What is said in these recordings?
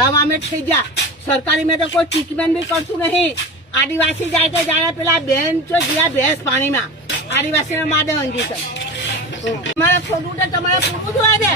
ઝાડામાં અમે થઈ ગયા સરકારી મેં તો કોઈ ટ્રીટમેન્ટ બી કરતું નહીં આદિવાસી જાય તો જાય પેલા બેન તો ગયા ભેંસ પાણીમાં આદિવાસીને માદે અંજી છે તમારે ખોટું તો તમારે પૂછવું જોઈએ ને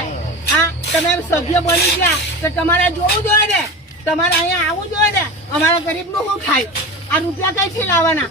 હા તમે સભ્ય બની ગયા તો તમારે જોવું જોઈએ ને તમારે અહીંયા આવવું જોઈએ ને અમારા ગરીબનું શું થાય આ રૂપિયા કઈથી લાવવાના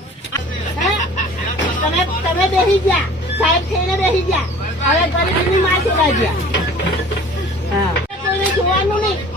તમે બેસી ગયા સાહેબ થઈને બેસી ગયા હવે ગરીબની માં ચડા ગયા કોઈને જોવાનું નહીં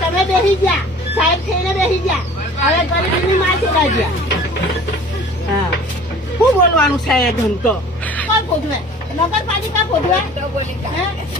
તમે બેસી ગયા સાહેબ થઈને બેસી ગયા હવે ગરીબની માં ચડા ગયા શું બોલવાનું છે એ ધમતો કોણ ખોદવે નગરપાલિકા ખોદવે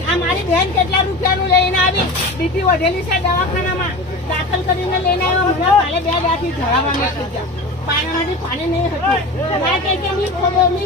આ મારી બહેન કેટલા રૂપિયાનું લઈને આવી બીપી વધેલી છે દવાખાનામાં દાખલ કરીને લઈને આવ્યો મને કાલે 2 દાથી ધરાવવાનું થઈ ગયા પાણીમાંથી પાણી નહીં હતું ના કે નહીં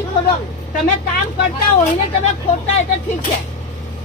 ખોદો તમે કામ કરતા હોય ને તમે ખોદતા એટલે ઠીક છે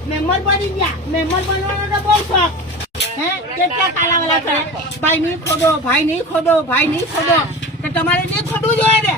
મેમ્બર બની ગયા મેમ્બર બનવાનો તો બહુ શોખ કેટલા કાલાવાલા કરે ભાઈ નહીં ખોદો ભાઈ નહીં ખોદો તો તમારે નહીં ખોદવું જોઈએ ને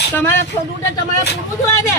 તમારે ખોદવું તો તમારે પૂછવું જોઈએ ને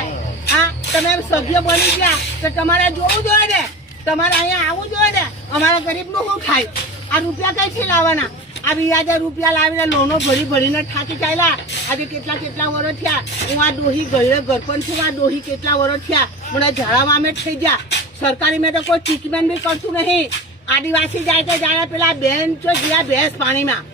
હા તમે સભ્ય બની ગયા તો તમારે જોવું જોઈએ ને તમારે અહીંયા આવવું જોઈએ ને અમારા ગરીબનું શું થાય આ રૂપિયા કઈથી લાવવાના આ વ્યાજે રૂપિયા લાવીને લોનો ભરીને થાકી ચાલ્યા આજે કેટલા વર્ષ થયા હું આ ડોહી ઘરપણ છું આ ડોહી કેટલા વર્ષ થયા મને ઝાડામાં અમે થઈ ગયા સરકારી મેં તો કોઈ ટ્રીટમેન્ટ બી કરતું નહીં આદિવાસી જાય તો જાય પેલા બેન તો ગયા ભેંસ પાણીમાં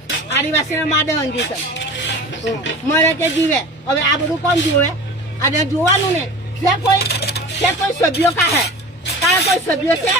આદિવાસીને માદે અંજી છે મરે કે જીવે હવે આ બધું કોણ જોવે અને જોવાનું ને છે કોઈ સભ્યો કાયા કોઈ સભ્યો છે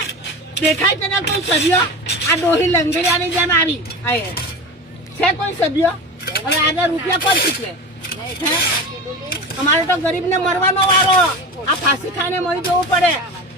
દેખાય તને કોઈ સભ્યો આ ડોહી લંગડિયાની જેમ આવી છે કોઈ સભ્યો હવે આગળ રૂપિયા કોણ ચૂકવે અમારે તો ગરીબને મરવાનો વારો આ ફાંસી ખાઈને મરી જવું પડે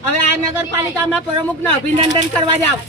હવે આ નગરપાલિકામાં પ્રમુખને અભિનંદન કરવા જાવ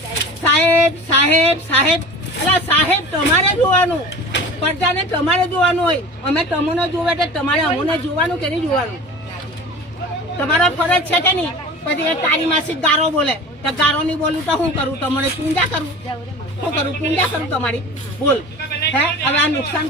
સાહેબ તમારે જોવાનું પ્રજાને તમારે જોવાનું હોય અમે તમને જોવે તો તમારે અમને જોવાનું કે નહીં જોવાનું તમારો ફરજ છે કે નહીં પછી એ તારી માસી ગારો બોલે તો ગારો નહીં બોલું તો શું કરું તમારે પૂંજા કરું તમારી બોલ હવે આ નુકસાન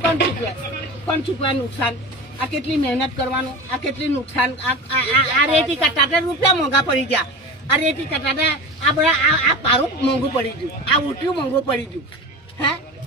કોણ ચૂકવે નુકસાન આ કેટલી મહેનત કરવાનું આ કેટલી નુકસાન આ રેતી કટાટે રૂપિયા મોંઘા પડી ગયા આ રેતી કટાટે આ બધા આ પારું મોંઘું પડી ગયું આ ઉઠ્યું મોંઘું પડી ગયું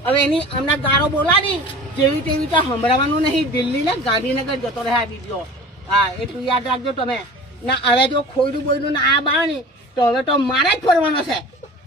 હવે એની હમણાં ગારો બોલાની જેવી તેવી તો સંભળાવાનું નહીં દિલ્હી ને ગાંધીનગર જતો રહ્યા બીજો હા એટલું યાદ રાખજો તમે ના હવે જો ખોયડું બોયડું ના આ બાળની તો હવે તો મારે જ ફરવાનો છે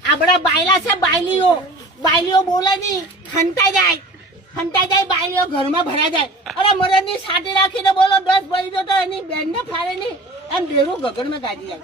આ બધા બાયલા છે બાયલીઓ બોલે નહીં ખંતાઈ જાય બાયલીઓ ઘરમાં ભરા જાય અરે મરદની સાટી રાખીને બોલો 10 ભાઈઓ તો એની બેનને ફાડે નહીં એમ ડેરું ગગનમાં કાઢી જાય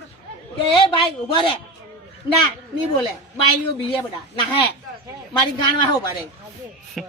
કે એ ભાઈ ઉભો રે ના નહીં બોલે બાયલીઓ બીએ બધા ના હે મારી ગાણવા હો ભરે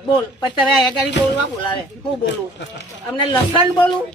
બોલ પછી તમે ગાડી બોલવા બોલાવે હું બોલું અમને લસણ બોલું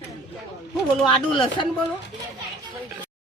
આડું લસણ બોલું